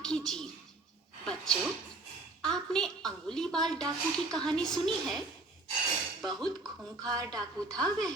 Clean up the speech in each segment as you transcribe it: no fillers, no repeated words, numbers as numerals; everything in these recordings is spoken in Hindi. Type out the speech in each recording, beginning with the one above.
की जीत। बच्चों, आपने अंगुली बाल डाकू की कहानी सुनी है? बहुत खूंखार डाकू था वह,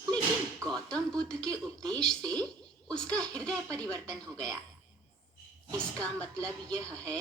लेकिन गौतम बुद्ध के उपदेश से उसका हृदय परिवर्तन हो गया। इसका मतलब यह है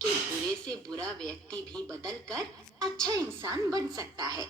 कि बुरे से बुरा व्यक्ति भी बदलकर अच्छा इंसान बन सकता है।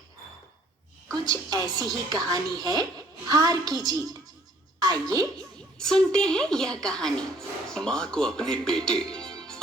कुछ ऐसी ही कहानी है हार की जीत। आइए सुनते हैं यह कहानी। माँ को अपने बेटे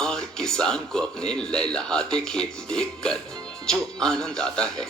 और किसान को अपने लहलहाते खेत देखकर जो आनंद आता है,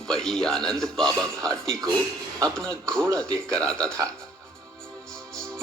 वही आनंद बाबा भारती को अपना घोड़ा देखकर आता था।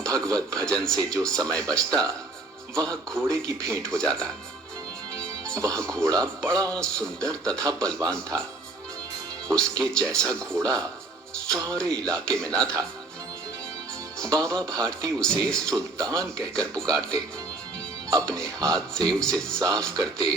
भगवत भजन से जो समय बचता, वह घोड़े की भेंट हो जाता। वह घोड़ा बड़ा सुंदर तथा बलवान था। उसके जैसा घोड़ा सारे इलाके में ना था। बाबा भारती उसे सुल्तान कहकर पुकारते, अपने हाथ से उसे साफ करते,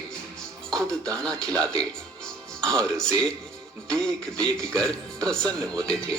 खुद दाना खिलाते और उसे देख देख कर प्रसन्न होते थे।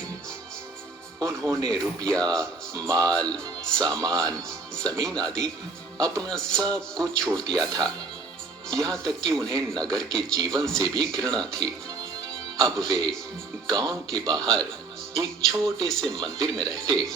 उन्होंने रुपया, माल, सामान, जमीन आदि अपना सब कुछ छोड़ दिया था। यहाँ तक कि उन्हें नगर के जीवन से भी घृणा थी। अब वे गांव के बाहर एक छोटे से मंदिर में रहते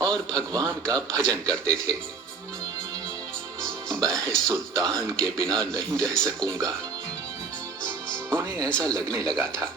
और भगवान का भजन करते थे। मैं सुल्तान के बिना नहीं रह सकूंगा, उन्हें ऐसा लगने लगा था।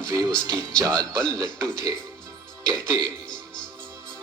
वे उसकी चाल पर लट्टू थे। कहते,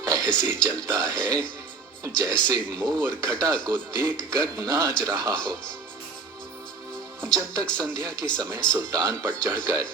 ऐसे चलता है जैसे मोर घटा को देखकर नाच रहा हो। जब तक संध्या के समय सुल्तान पर चढ़कर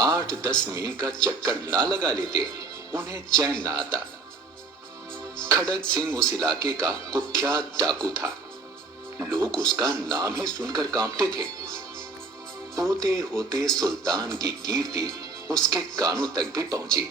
8-10 मील का चक्कर ना लगा लेते, उन्हें चैन ना आता। खड़ग सिंह उस इलाके का कुख्यात डाकू था। लोग उसका नाम ही सुनकर कांपते थे। होते होते सुल्तान की कीर्ति उसके कानों तक भी पहुंची।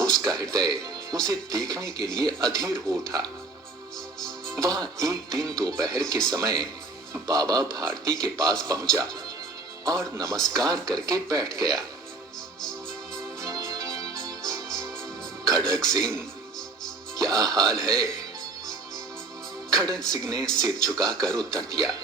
उसका हृदय उसे देखने के लिए अधीर हो उठा। वह एक दिन दोपहर के समय बाबा भारती के पास पहुंचा और नमस्कार करके बैठ गया। खड़ग सिंह, क्या हाल है? खड़ग सिंह ने सिर झुकाकर उत्तर दिया,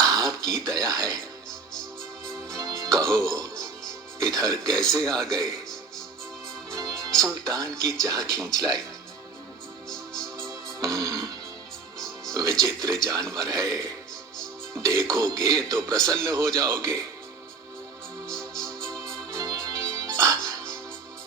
आपकी दया है। कहो, इधर कैसे आ गए? सुल्तान की चाह खींच लाई। विचित्र जानवर है, देखोगे तो प्रसन्न हो जाओगे।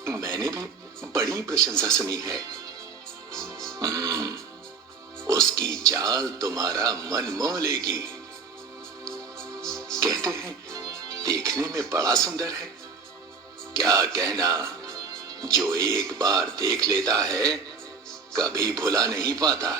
मैंने भी बड़ी प्रशंसा सुनी है। उसकी चाल तुम्हारा मन मोह लेगी। कहते हैं देखने में बड़ा सुंदर है। क्या कहना, जो एक बार देख लेता है कभी भुला नहीं पाता।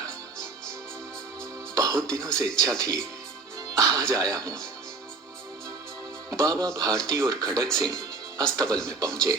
बहुत दिनों से इच्छा थी, आज आया हूं। बाबा भारती और खड़ग सिंह अस्तबल में पहुंचे।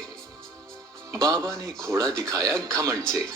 बाबा ने घोड़ा दिखाया घमंड से,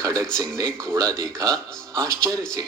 खड़ग सिंह ने घोड़ा देखा आश्चर्य से।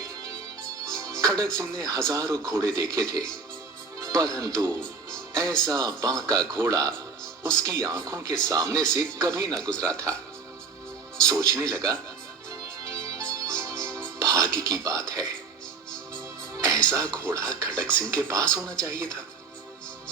खड़ग सिंह ने हजारों घोड़े देखे थे, परंतु ऐसा बांका घोड़ा उसकी आंखों के सामने से कभी ना गुजरा था। सोचने लगा, भाग्य की बात है, ऐसा घोड़ा खड़ग सिंह के पास होना चाहिए था।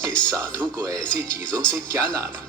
इस साधु को ऐसी चीजों से क्या लाभ?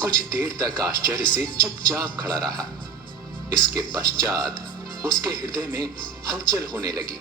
कुछ देर तक आश्चर्य से चुपचाप खड़ा रहा। इसके पश्चात उसके हृदय में हलचल होने लगी।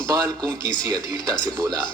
बालकों की सी अधीरता से बोला,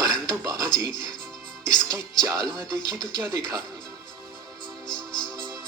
परंतु बाबा जी, इसकी चाल न देखी तो क्या देखा?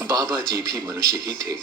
बाबा जी भी मनुष्य ही थे।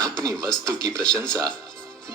अपनी वस्तु की प्रशंसा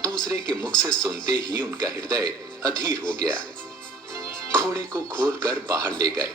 दूसरे के मुख से सुनते ही उनका हृदय अधीर हो गया। घोड़े को खोलकर बाहर ले गए।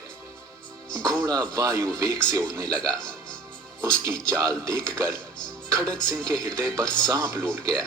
घोड़ा वायु वेग से उड़ने लगा। उसकी चाल देखकर खड़ग सिंह के हृदय पर सांप लौट गया।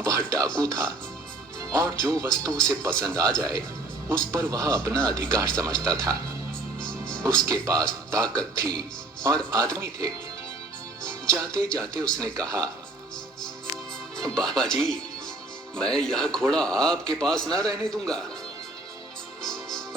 वह डाकू था और जो वस्तु उसे पसंद आ जाए उस पर वह अपना अधिकार समझता था। उसके पास ताकत थी और आदमी थे। जाते जाते उसने कहा, बाबा जी, मैं यह घोड़ा आपके पास ना रहने दूंगा।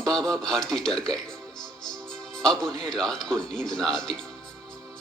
बाबा भारती डर गए। अब उन्हें रात को नींद ना आती।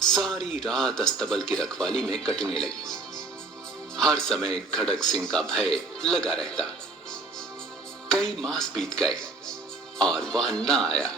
सारी रात अस्तबल की रखवाली में कटने लगी। हर समय खड़क सिंह का भय लगा रहता। कई मास बीत गए और वह न आया।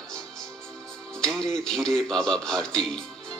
धीरे धीरे बाबा भारती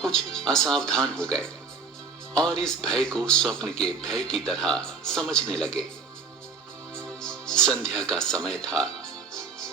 कुछ असावधान हो गए और इस भय को स्वप्न के भय की तरह समझने लगे। संध्या का समय था।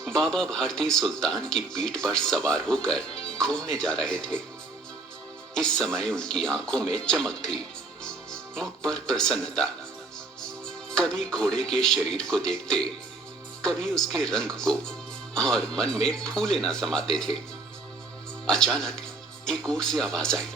बाबा भारती सुल्तान की पीठ पर सवार होकर घूमने जा रहे थे। इस समय उनकी आंखों में चमक थी, मुख पर प्रसन्नता। कभी घोड़े के शरीर को देखते, कभी उसके रंग को, और मन में फूले न समाते थे। अचानक एक ओर से आवाज आई,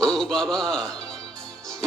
ओ बाबा,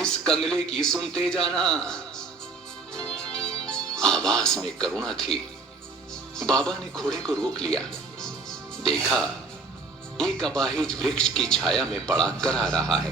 इस कंगले की सुनते जाना। आवाज में करुणा थी। बाबा ने घोड़े को रोक लिया। देखा, एक अपाहिज वृक्ष की छाया में पड़ा करा रहा है।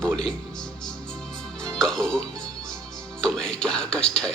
बोले, कहो, तुम्हें क्या कष्ट है?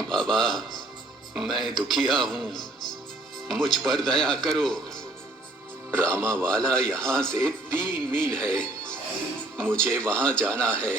बाबा, मैं दुखिया हूं, मुझ पर दया करो। रामावाला यहां से 3 मील है, मुझे वहां जाना है।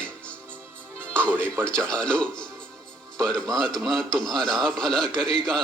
घोड़े पर चढ़ा लो, परमात्मा तुम्हारा भला करेगा।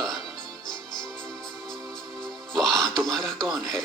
वहां तुम्हारा कौन है?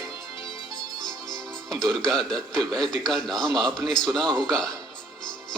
दुर्गा दत्त वैद्य का नाम आपने सुना होगा।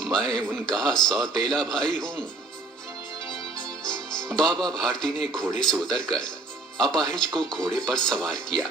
मैं उनका सौतेला भाई हूं। बाबा भारती ने घोड़े से उतरकर अपाहिज को घोड़े पर सवार किया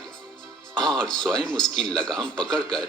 और स्वयं उसकी लगाम पकड़कर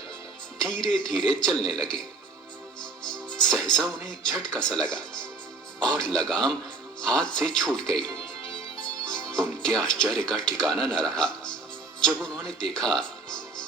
धीरे धीरे चलने लगे। सहसा उन्हें एक झटका सा लगा और लगाम हाथ से छूट गई। उनके आश्चर्य का ठिकाना न रहा जब उन्होंने देखा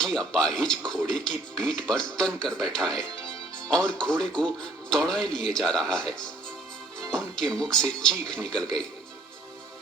कि अपाहिज घोड़े की पीठ पर तन कर बैठा है और घोड़े को दौड़ाए लिए जा रहा है। उनके मुख से चीख निकल गई।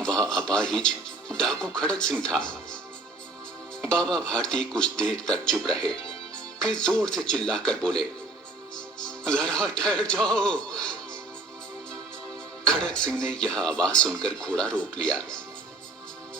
वह अपाहिज डाकू खड़क सिंह था। बाबा भारती कुछ देर तक चुप रहे, फिर जोर से चिल्लाकर बोले, जरा ठहर जाओ। खड़क सिंह ने यह आवाज सुनकर घोड़ा रोक लिया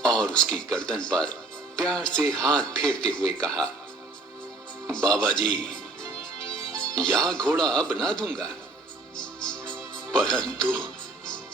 और उसकी गर्दन पर प्यार से हाथ फेरते हुए कहा, बाबा जी, यह घोड़ा अब ना दूंगा, परंतु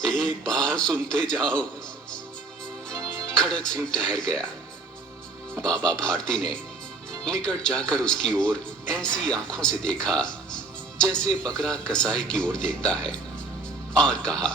एक बार सुनते जाओ। खड़क सिंह ठहर गया। बाबा भारती ने निकट जाकर उसकी ओर ऐसी आंखों से देखा जैसे बकरा कसाई की ओर देखता है और कहा,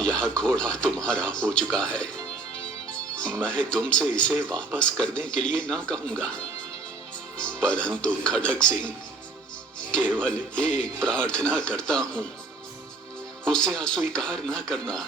यह घोड़ा तुम्हारा हो चुका है। मैं तुमसे इसे वापस करने के लिए ना कहूंगा, परंतु खड़क सिंह, केवल एक प्रार्थना करता हूं, उसे अस्वीकार ना करना,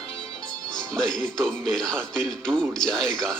नहीं तो मेरा दिल टूट जाएगा।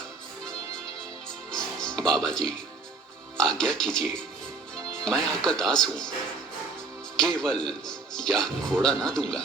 बाबा जी, आज्ञा कीजिए, मैं आपका दास हूं, केवल यह घोड़ा ना दूंगा।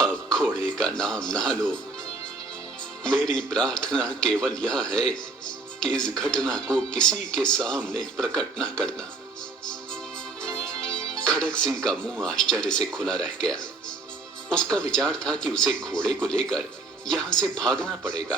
अब घोड़े का नाम ना लो। मेरी प्रार्थना केवल यह है कि इस घटना को किसी के सामने प्रकट ना करना। खड़क सिंह का मुंह आश्चर्य से खुला रह गया। उसका विचार था कि उसे घोड़े को लेकर यहां से भागना पड़ेगा,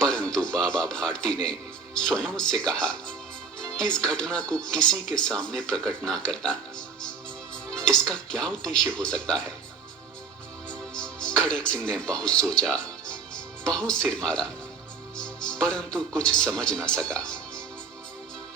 परंतु बाबा भारती ने स्वयं उससे कहा कि इस घटना को किसी के सामने प्रकट ना करना। इसका क्या उद्देश्य हो सकता है? खड़क सिंह ने बहुत सोचा, बहुत सिर मारा, परंतु कुछ समझ ना सका।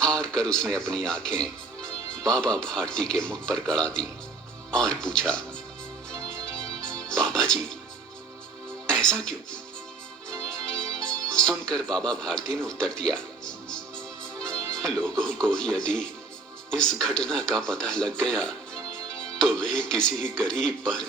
हार कर उसने अपनी आंखें बाबा भारती के मुख पर गड़ा दी और पूछा, बाबा जी, ऐसा क्यों? सुनकर बाबा भारती ने उत्तर दिया, लोगों को यदि इस घटना का पता लग गया तो वे किसी गरीब पर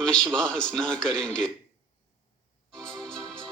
विश्वास ना करेंगे।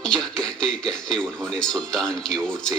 यह कहते कहते उन्होंने सुल्तान की ओर से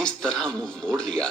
इस तरह मुंह मोड़ लिया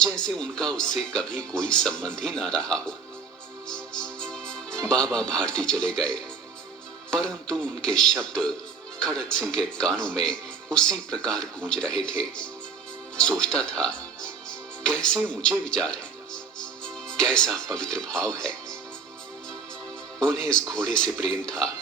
जैसे उनका उससे कभी कोई संबंध ही ना रहा हो। बाबा भारती चले गए, परंतु उनके शब्द खड़क सिंह के कानों में उसी प्रकार गूंज रहे थे। सोचता था, कैसे ऊंचे विचार है, कैसा पवित्र भाव है। उन्हें इस घोड़े से प्रेम था।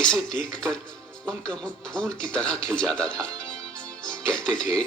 इसे देखकर उनका मुख फूल की तरह खिल जाता था। कहते थे,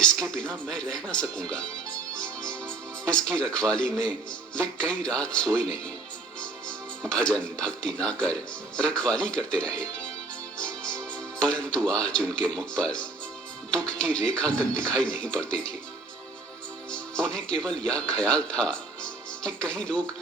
इसके बिना मैं रह ना सकूंगा। इसकी रखवाली में वे कई रात सोए नहीं, भजन भक्ति ना कर रखवाली करते रहे। परंतु आज उनके मुख पर दुख की रेखा तक दिखाई नहीं पड़ती थी। उन्हें केवल यह ख्याल था कि कहीं लोग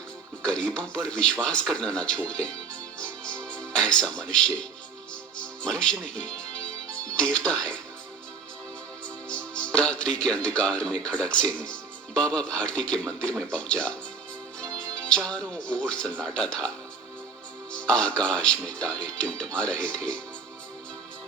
गरीबों पर विश्वास करना ना छोड़ दें। ऐसा मनुष्य मनुष्य नहीं, देवता है। रात्रि के अंधकार में खड़क सिंह बाबा भारती के मंदिर में पहुंचा। चारों ओर सन्नाटा था। आकाश में तारे टिमटिमा रहे थे।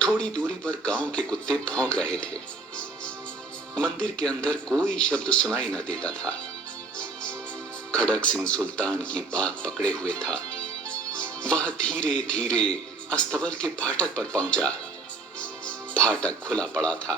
थोड़ी दूरी पर गांव के कुत्ते भौंक रहे थे। मंदिर के अंदर कोई शब्द सुनाई न देता था। खड़क सिंह सुल्तान की बात पकड़े हुए था। वह धीरे धीरे अस्तबल के फाटक पर पहुंचा। फाटक खुला पड़ा था।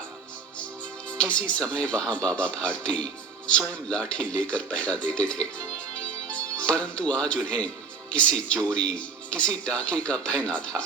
किसी समय वहां बाबा भारती स्वयं लाठी लेकर पहरा देते थे, परंतु आज उन्हें किसी चोरी, किसी डाके का भय न था।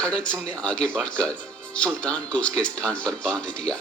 खड़क सिंह ने आगे बढ़कर सुल्तान को उसके स्थान पर बांध दिया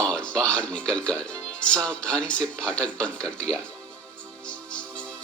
और बाहर निकलकर सावधानी से फाटक बंद कर दिया।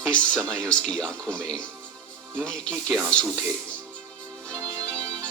इस समय उसकी आंखों में नेकी के आंसू थे।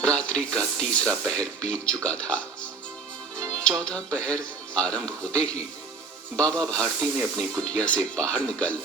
रात्रि का तीसरा पहर बीत चुका था। चौथा पहर आरंभ होते ही बाबा भारती ने अपनी कुटिया से बाहर निकल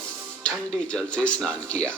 ठंडे जल से स्नान किया।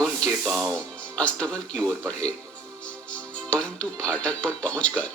उनके पांव अस्तबल की ओर बढ़े, परंतु फाटक पर पहुंचकर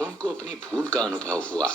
उनको अपनी भूल का अनुभव हुआ।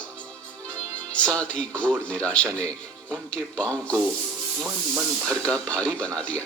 साथ ही घोर निराशा ने उनके पांव को मन भर का भारी बना दिया।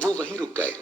वो वहीं रुक गए।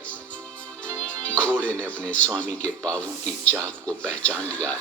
घोड़े ने अपने स्वामी के पांवों की चाप को पहचान लिया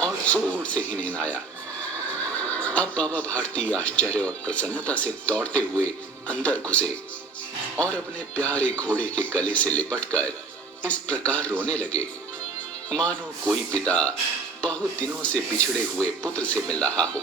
और जोर से ही निनाया। अब बाबा भारती आश्चर्य और प्रसन्नता से दौड़ते हुए अंदर घुसे और अपने प्यारे घोड़े के गले से लिपटकर इस प्रकार रोने लगे, मानो कोई पिता बहुत दिनों से बिछड़े हुए पुत्र से मिल रहा हो।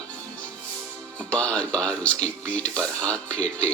बार बार उसकी पीठ पर हाथ फेरते,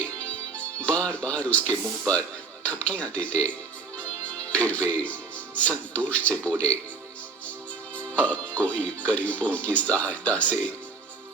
बार बार उसके मुंह पर थपकियां देते। फिर वे संतोष से बोले, अब कोई गरीबों की सहायता से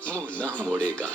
मुंह न मोड़ेगा।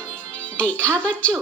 देखा बच्चों,